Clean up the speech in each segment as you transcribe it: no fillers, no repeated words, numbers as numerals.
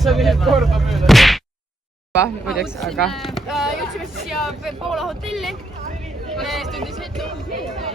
see on nüüd korda mööda. Muideks, aga... Jõudsime siis siia Paula hotelli. Me tundis vetu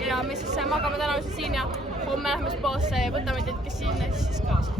ja me siis magame täna siin ja homme lähme spaasse ja võtame teid, kes siin siis kaasa.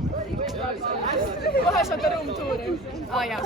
Kohe saate ruumtuuri. Jaa.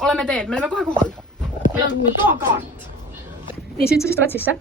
Oleme teel, me oleme kohe kohal. Meil on toakaart. Nii, siit sa siis tuled sisse.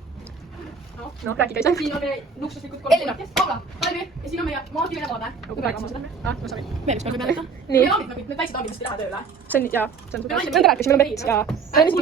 No, rääkige ise. Siin on meie luksuslikud kolm. Elina, Paula, Kalvi ja siin on meie maagiline vaade. Kui rääkisime seda? Ma sain. Veel üks peale peale. Nii. Need aabid, need väiksed aabid, mis te lähe tööle. See on, jaa, see on tugev. Me rääkisime, me on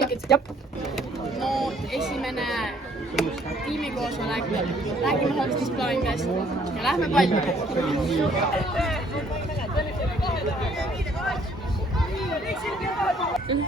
pett ja... No, esimene tiimikoosolek. Räägime homsest plaanidest ja lähme palju.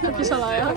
Äkki salaja.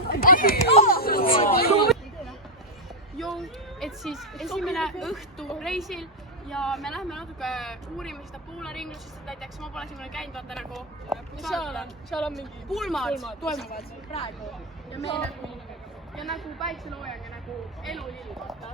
Joo, et siis esimene õhtu reisil ja me lähme natuke uurima seda Poola ringlust, sest näiteks ma pole siin käinud, vaata nagu Seal on mingi pulmad toimuvad praegu ja me nagu päikseloojaga ja nagu elulill, vaata.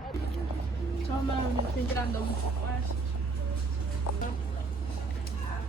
Saame nüüd mingi random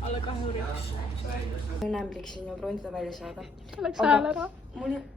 alla 2 €. Nämbliksin ja proovin teda välja saada. Läks hääl ära.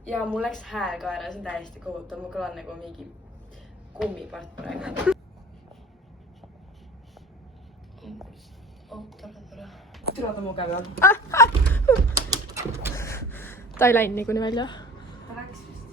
Ja mul läks hääl ka ära, see on täiesti kohutav, ma kõlan nagu mingi kummipart praegu. Tule ta mu käe peal. Ta ei läinud niikuinii välja. Ta läks vist.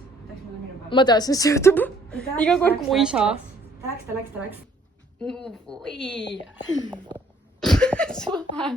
Ma tean, see juhtub. Iga kord kui mu isa. Ta läks. Ui. Su hääl.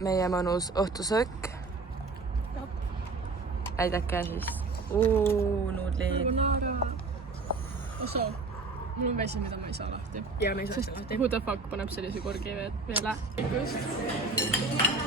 Meie mõnus õhtusöök. Näidake siis. Nuudlid. Oso. Mul on vesi, mida ma ei saa lahti. Ja me ei saa lahti. Who the fuck paneb sellise korgi veele?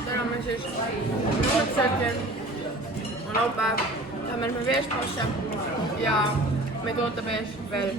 Täna me siis õhtusööki. On laupäev. Lähme veespaasse ja meid ootab ees veel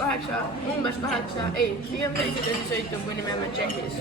8, umbes 8, ei, pigem 17 sõitu, kuni me jääme Tšehhis.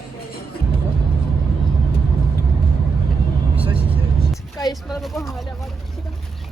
Kais, me oleme kohal ja vaadates seda.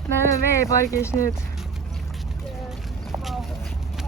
Me oleme veepargis nüüd.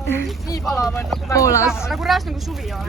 Nii palav on nagu Poolas. Nagu rääs nagu suvi on.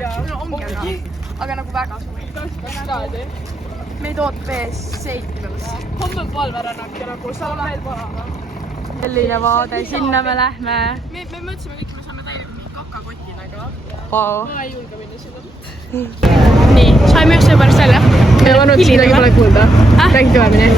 Aga nagu väga suvi. Meid ootab ees seiklus. Homme on palverannak ja nagu seal on veel palav. Selline vaade, sinna me lähme. Me mõtlesime kõik, me saame täielikult mingi kakakoti nagu. Wow. Ma ei julge minna sinna. Nii, saime just veepargist välja. Me arvan, et midagi pole kuulda. Räägi kõvemini.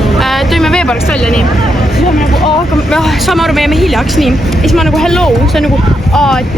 Tõime veepargist välja nii. Siis oleme nagu, me saame aru, me jäime hiljaks nii. Ja siis ma nagu hello, see on nagu, et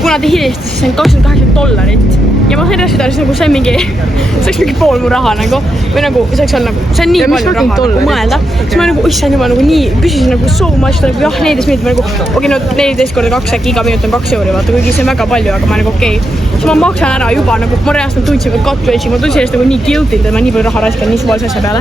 kuna te hiljasti, siis on $28. Ja ma sain edasi, siis nagu see on mingi, see oleks mingi pool mu raha nagu. Või nagu, see oleks olnud nagu, see on nii palju raha nagu mõelda. Siis ma nagu, issand juba nagu nii, küsisin nagu so much, nagu jah, 14 minutit, ma nagu, okei, no 14 korda 2 äkki iga minut on €2, vaata, kuigi see on väga palju, aga ma nagu okei. Siis ma maksan ära juba nagu, ma reaalselt tundsin, et katveitsi, ma tundsin ennast nagu nii guilty, et ma nii palju raha raiskan nii suvalise asja peale.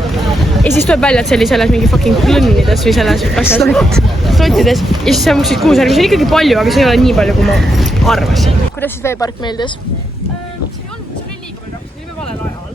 Ja siis tuleb välja, et see oli selles mingi fucking klõnnides või selles asjas. Slottides. Ja siis see maksis 6 €, mis on ikkagi palju, aga see ei ole nii palju, kui ma arvasin. Kuidas siis veepark meeldis? See oli liiga palju rahvast, olime valel ajal.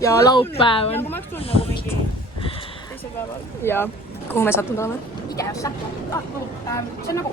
Ja laupäev on. Nagu ma oleks tulnud nagu mingi teisel päeval. Ja kuhu me sattunud oleme? Ikeasse. See on nagu,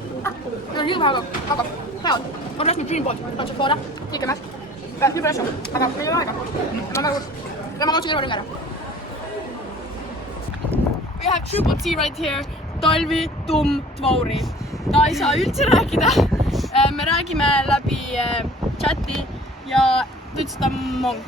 no nii väga, aga head. On läsnud green pool, on see foora, liikemäes. Nii palju asju, aga meil ei ole aega. Ma kautsin kõrva ringi ära. We have triple T right here. Talvi, Tumm, Tvauri. Ta ei saa üldse rääkida. Me räägime läbi chati ja ta ütles, et ta on monk.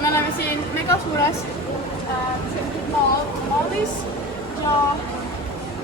Me oleme siin megasuures maalis ja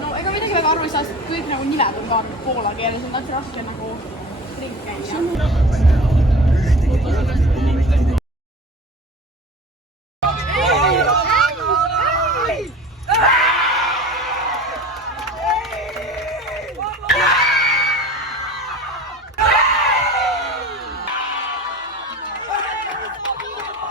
no ega midagi väga aru ei saa, sest kõik nagu nimed on ka poola keeles, on täitsa raske nagu ringi käia. No.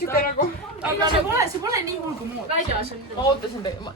siuke nagu. Aga see pole nii hull kui mood. Väljas on.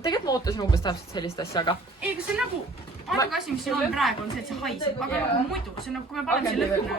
Tegelikult ma ootasin umbes täpselt sellist asja, aga. Ei, kas see on nagu, ainuke asi, mis siin on praegu, on see, et see haiseb. Aga nagu muidu, see on nagu, kui me paneme siia lõhna.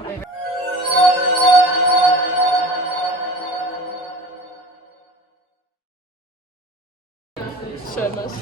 Söömas.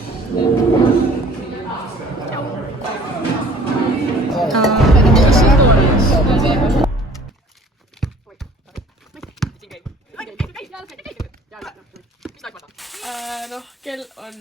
Noh, kell on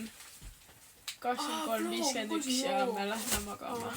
23.51 ja me lähme magama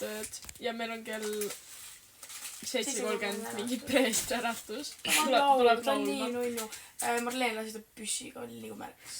tööd ja meil on kell 7.30 mingi preest äratus. Tuleb laulma. Marleen lasi ta püssiga, oli nagu märks.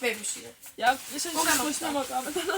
Veepüssiga. Ja see on see, kus me magame täna.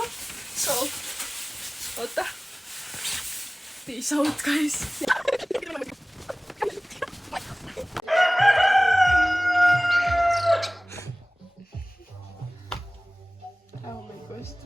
So, oota. Peace out, guys. Hommikust.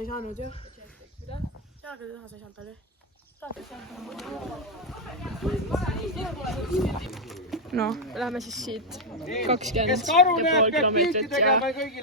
Ei saanud ju. Jalgade taha sa ei saanud palju. No, läheme siis siit 20,5 kilomeetrit ja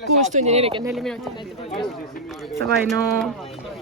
6 tundi 44 minutit näitab. Davai, no,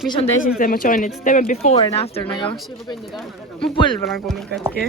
mis on teie esimesed emotsioonid? Teeme before and after nagu. Kas juba kõndida? Mu põlv on nagu mingi hetki.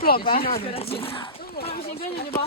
Tuleb või? Oleme siin kõnninud juba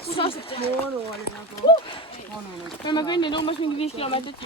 6 aastat. Moonu oli nagu... Me oleme kõnninud umbes mingi 5 kilomeetrit.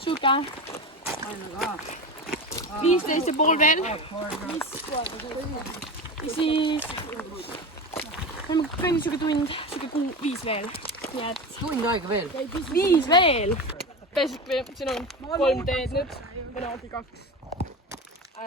Suke. 15,5 veel. Ja siis... Me oleme kõnninud suke tund, suke 5 veel. Nii et... Tund aega veel. 5 veel! Basically, siin on 3 teed nüüd. Meil ongi 2.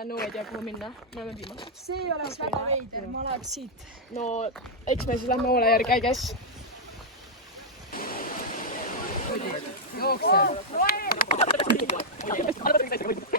No ei tea, kuhu minna. Me oleme viimased. See oleks väga veider, ma läheks siit. No, eks me siis lähme hoole järgi, I guess.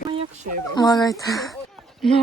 Ma ei jaksa juba. Ma ka ei tea. No.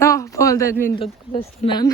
No, pool teed mindud, kuidas tunne on?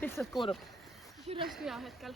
Lihtsalt kurb. Südast hea hetkel.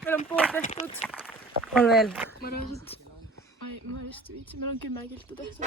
Meil on pool tehtud. On veel? Ma reaalselt... Ma just viitsin, meil on 10 kiltu tehtud.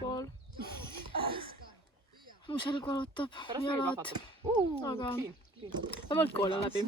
Pool. Mu selg valutab, jalad. Aga... Vähemalt kool on läbi.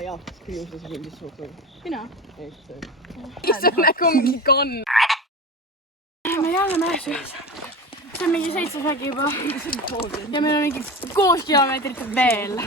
Jaa, kriuses kindis suhkur. Mina? Issand nagu mingi konn. Me jälle mäesühes. See on mingi 7 vägi juba. Ja meil on mingi 6 kilomeetrit veel.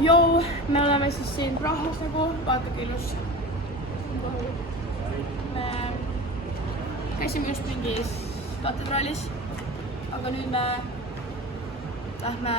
Joo, me oleme siis siin Prahas nagu, vaadake ilus. Me käisime just mingis katedraalis, aga nüüd me lähme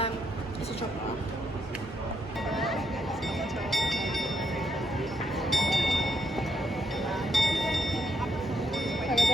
lihtsalt shoppima.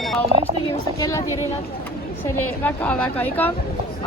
Me just tegime seda kellatirinat, see oli väga-väga igav,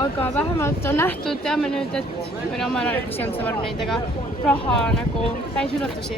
aga vähemalt on nähtud, teame nüüd, et meil oma elanikus ei olnud seda varem neid, aga raha nagu täis üllatusi.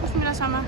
Kust me üle saame?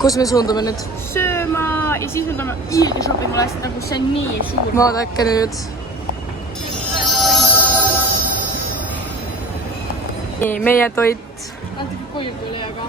Kus me suundume nüüd? Sööma ja siis me tuleme Iigi shoppingule, sest nagu see on nii suur. Vaadake nüüd. Nii, meie toit. Natuke koju tuli, aga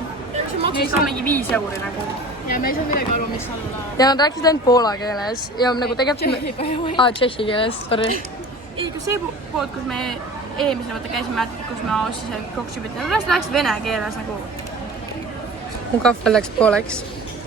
me ei saa mingi 5 euri nagu. Ja me ei saa midagi aru, mis alla... Ja nad rääkisid ainult poola keeles ja nagu tegelikult... Tšehhi keeles, sorry. Ei, kui see pood, kus me eelmisel võtta käisime, kus me ostisime krokšipit, nad rääkisid vene keeles nagu... Mu kahvel läks pooleks,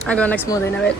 aga õnneks muu teine veel.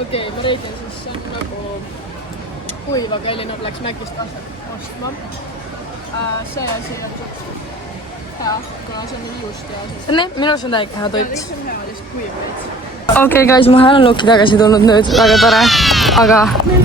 Okei, ma reitin siis, see on nagu kuiv, aga Elinor läks Mäkist ostma. See asi on hea, kuna see on nii just ja see... See on nii, minu arust on täiega hea toit. See on hea, lihtsalt kuiv veits. Okei, guys, mu hääl on lukki tagasi tulnud nüüd, väga tore, aga... Meil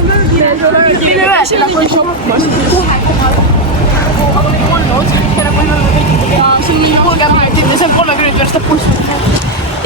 ühesõna kui shopma, siis kohe kohal. Aga meil ei olnud, ja nagu ei olnud kõik ja see on mingi 30 minutit ja see on 30 minutit pärast buss.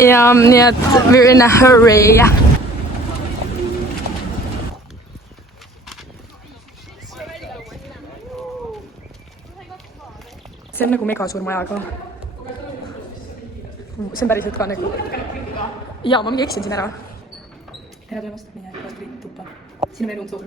Ja, nii et we're in a hurry. See on nagu mega suur maja ka. See on päriselt ka nagu... Jaa, ma mingi eksin siin ära. Tere tulemast meie Astrid tuppa. Siin on meil suur.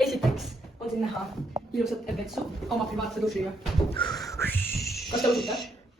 Esiteks on siin näha ilusat ebetsu oma privaatse dušiga. Kas te usute?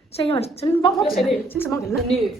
See ei ole lihtsalt, see on maagiline. See on see maagiline. Nüüd.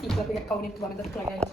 Siit tuleb kõige kaunim tuba, mida kunagi käinud.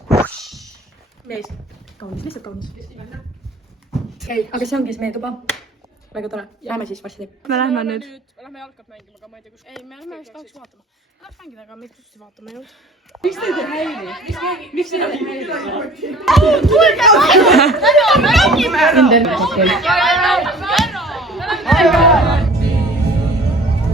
Mees. Kaunis, lihtsalt kaunis. Ei, aga see ongi siis meie tuba. Väga tore. Lähme siis varsti. Me lähme nüüd. Me lähme jalkat mängima, aga ma ei tea kus. Ei, me lähme just tahaks vaatama. Läheks mängida, aga me ei püsti vaatama ei olnud. Miks teid ei häiri? Miks teid ei häiri? Tulge! Mängime!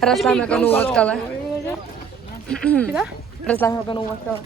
Pärast lähme ka nuuvatkale. Mida? Pärast lähme ka nuuvatkale.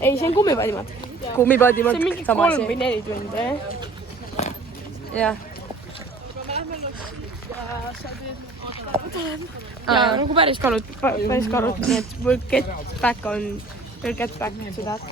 Ei, see on kummipaadimat. Kummipaadimat. See on mingi 3 või 4 tundi, jah? Jah. Ja nagu päris karut, nii et we'll get back to that.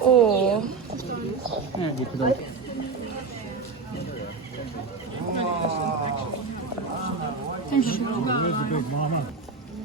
Oo.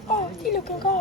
Oh, tilluke on ka.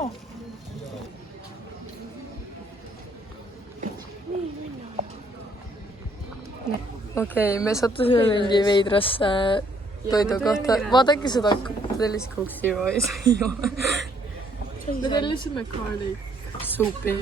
Okei, me sattusime mingi veidrasse toidu kohta. Vaadake seda telliskoksi juba ei saa juua. Me tellisime garlic Suupi.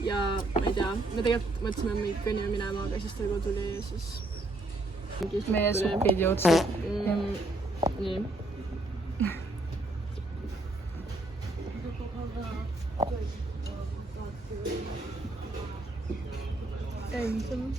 ja ma ei tea, me tegelikult mõtlesime mingi kõnnime minema, aga siis ta tuli ja siis... Meie supid jõudsid. Nii.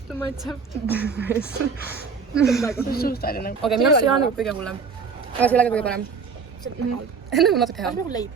Ta maitseb. Suustaline. Okei, minu arust ei ole nagu kõige hullem. Aga see ei ole ka kõige parem. Nagu natuke hea. Nagu leib.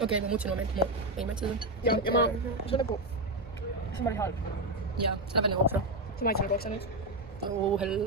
Okei, ma muutsin oma meelt, ma ei maitse seda. Ja ma... See on nagu... See on väga halb. Jaa, see läheb enne okra. See maitseb nagu oksa nüüd. Oh, hello.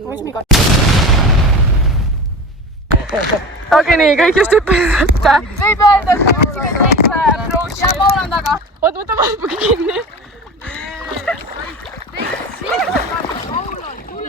Okei, nii, kõik just hüppasid võtta. Võib öelda, et me võtsime 7 approach'i. Ja ma olen taga. Oot, võta vahepugi kinni.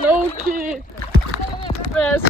Low-key. Yes.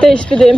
Teistpidi.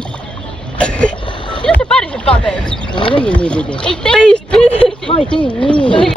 Mida sa päriselt ka teed? Ma tegin niipidi. Ei teistpidi! Ma ei teinud nii.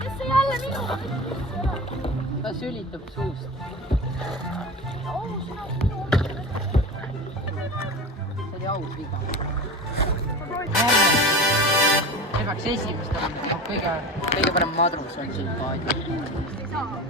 Mis see jälle minu? Ta sülitab suust. oli aus viga. See peaks esimest olema, kõige parem madrus on siin paadi.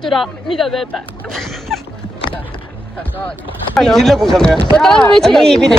Türa, mida teete? Peaks vaadata. Siin lõbusam ju. Võta läbi veitsi. Nii pidi.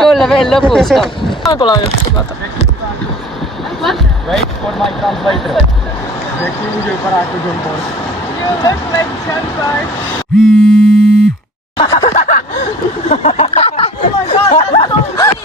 Sulle veel lõbusam. Ma tulen just, vaata. Wait for my translator. Teeks niimoodi paraku tundmul. You look like John Clark. Oh my god, that's so funny!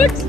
Üks!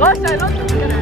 Lase natukene!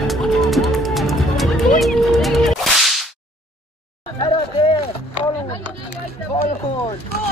Ära tee! Palun!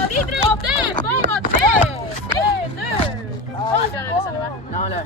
Tiidrik, tee! Palma, tee! Tee nüüd! No ole.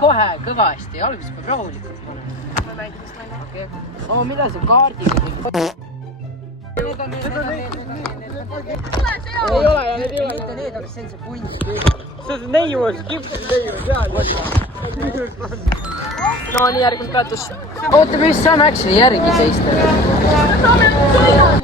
Kohe kõvasti, alguses peab rahulikult panema. Ma mängin vist välja. Okei. Oo, mida see kaardiga tegi? Ei ole ja need ei ole. Mitte need, aga see on see punns. See on neius, kipsud neius, seal. No nii, järgmine peatus. Oota, me just saame action'i järgi seista.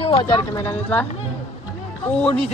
Jõuad järgi meile nüüd või? Oo, nii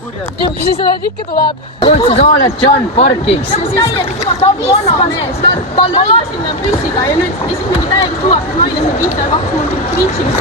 kurjad. Tüpsi seda ikka tuleb. Kuulsi sa oled John Parkiks. Ta viskas ees, ta lõi sinna püssiga ja siis mingi täiega suvakas naine sai pihta ja kaks mul mingi kriitsimist.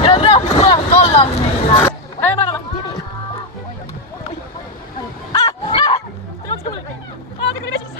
Ja nad rääkisid tulevad tollal meile. Ei, ma arvan. Teevad kuule. Ta tuli vesis.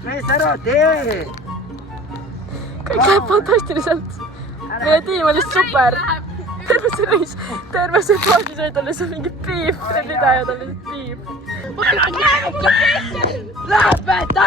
Mees, ära tee! Kõik läheb fantastiliselt. Meie tiim oli super. Terve see paadisõit oli see mingi piif. Need pidajad oli piif. Lõpeta!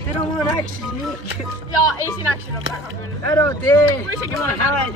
Teil on mul action liik. Jaa, ei siin action on väga küll. Ära tee!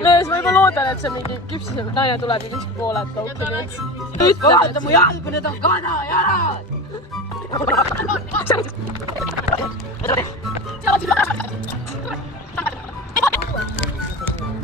Mees, ma juba loodan, et see mingi küpsisem naine tuleb ja viskab pooled lauka nüüd. Vaata mu jalgu, need on kanajalad!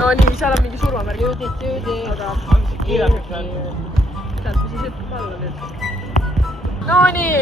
No nii, seal on mingi surmamärk. Aga kiiremaks veel. Sealt me siis hüppame alla nüüd. No nii!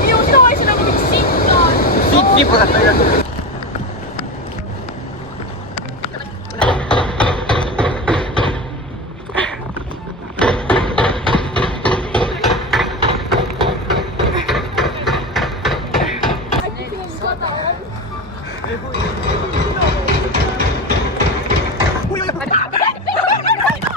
Minu sinu asi nagu mingi sitt on! Siit nipudata ei ole.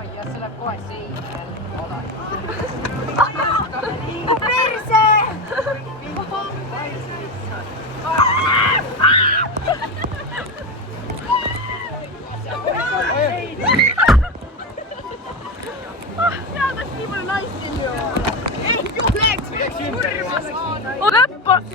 Ai, ja see läheb kohe seina. Perse! Seadast nii palju naisi ju.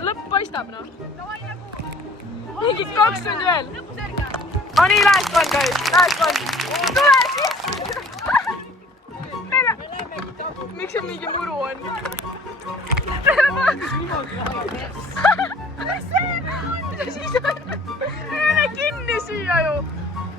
Lõpp paistab noh. Mingi 2 tundi veel. O nii, last one guys, last one. Tule siis! Miks see mingi muru on? Mis see on? Mida siis on? Ei ole kinni siia ju.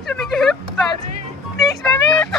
See on mingi hüpped. Miks me viid?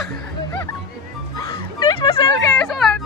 Miks ma selge ees olen?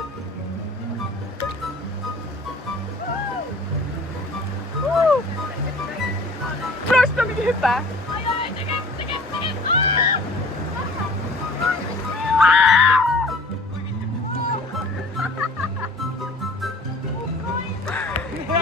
Prost on mingi hüpe.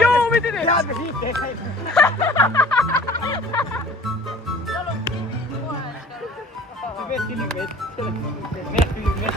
Joo, we did it! Tead, me siit ei käi.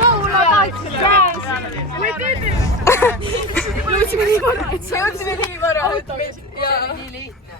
Oh, look at that! We jõudsime nii korra, et see jõudsime nii korra, et nii lihtne.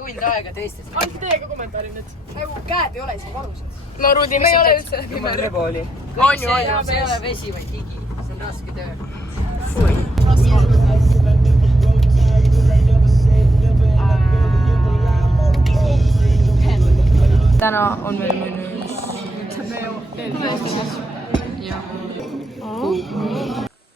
Tund aega teistest. andke teiega kommentaari nüüd. nagu käed ei ole isegi valusad. no Rudi, me ei ole üldse jumal rebo oli. On ju. See ei ole vesi, vaid higi. See on raske töö. täna on meil menüüs.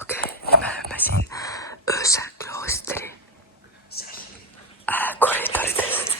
okei, me oleme siin Öösel kloostri koridorides.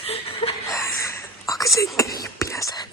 aga see on creepy ja see on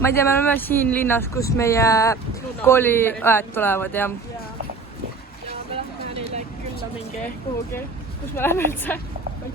ma ei tea, me oleme siin linnas, kus meie kooliõed tulevad ja Ja me lähme neile külla mingi kuhugi, kus me lähme üldse.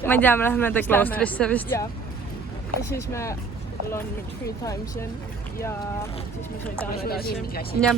ma ei tea, me läheme nende kloostrisse vist. Ja siis meil on mingi free time siin ja siis me sõidame edasi. jah.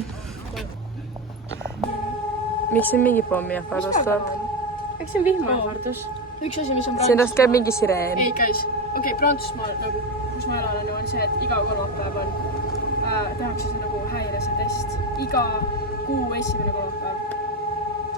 miks siin mingi pommiähvardus tuleb? Eks see on vihmaähvardus. Üks asi, mis on Sellest käib mingi sireen. Ei käis. Okei, Prantsusmaal nagu, kus ma elan, on see, et iga kolmapäev on tehakse see nagu häirese test. Iga kuu esimene kolmapäev.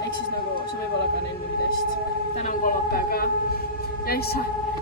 Ehk siis nagu, see võib olla ka neil mingi test. Täna on kolmapäev ka. Ja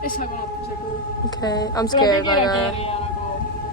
essa kolmapäev see kuu. Okei, I'm scared, aga...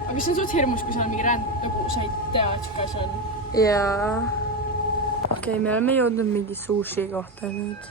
Aga see on suht hirmus, kui seal mingi ränd, nagu sa ei tea, et siuke asi on. jaa. Okei, me oleme jõudnud mingi sushi kohta nüüd.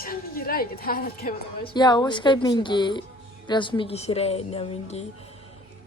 Seal mingi räiged hääled käivad oma ees. jaa, uus käib mingi sireen ja mingi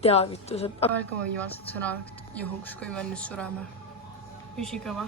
teavitused. Väga viimased sõnad juhuks, kui me nüüd sureme. Püsi kõva.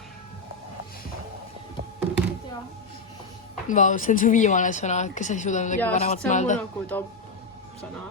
Vau, see on su viimane sõna, et kas sa ei suuda midagi paremat see on mul mõelda? nagu top sõna.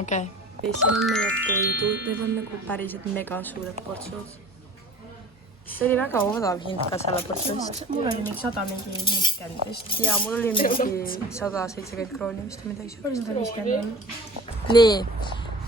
Okei. Siin on meie toidud, need on nagu päriselt mega suured portsud. See oli väga odav hind ka selle portsust. Mul oli mingi 100 mingi 50 vist. Jaa, mul oli mingi 170 krooni vist või midagi. Oli 150. Nii,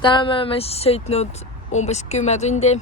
täna me oleme siis sõitnud umbes 10 tundi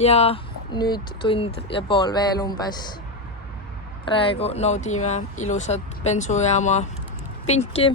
ja nüüd tund ja pool veel umbes. Praegu naudime ilusat bensujaama pinki.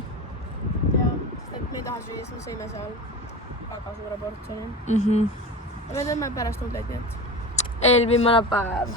Jaa, sest et me ei taha süüa, siis me sõime seal väga suure portsjoni. Me teeme pärast hulleid, nii et... Eelviimane päev.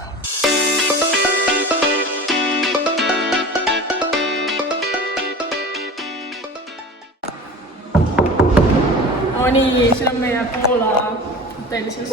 No nii, siin on meie Poola hotell siis.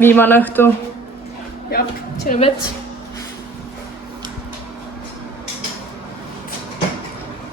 Viimane õhtu. Jah, siin on vets.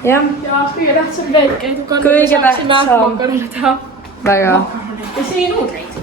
Jah. Ja kõige tähtsam keik, et Kõige tähtsam. makaronile teha. Väga. Ja sininuudleid.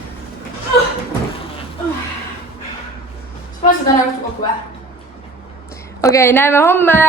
Sa paned täna õhtu kokku või? Okei, näeme homme!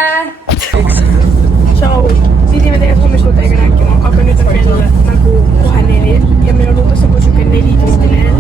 Tšau! Pidime tegelikult hommikul teiega rääkima, aga nüüd on kell nagu kohe 4 ja meil on umbes nagu siuke 4 tundi veel.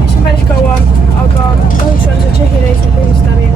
Mis on päris kaua, aga kahjuks on see Tšehhi reis nüüd põhjust läbi.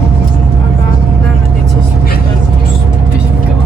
Aga näeme teid siis. Püsib kõva.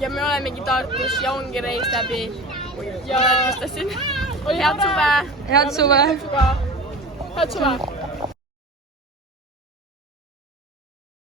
Ja me olemegi Tartus ja ongi reis läbi. Ja mõtestasin. Head suve! Head suve! Head suve!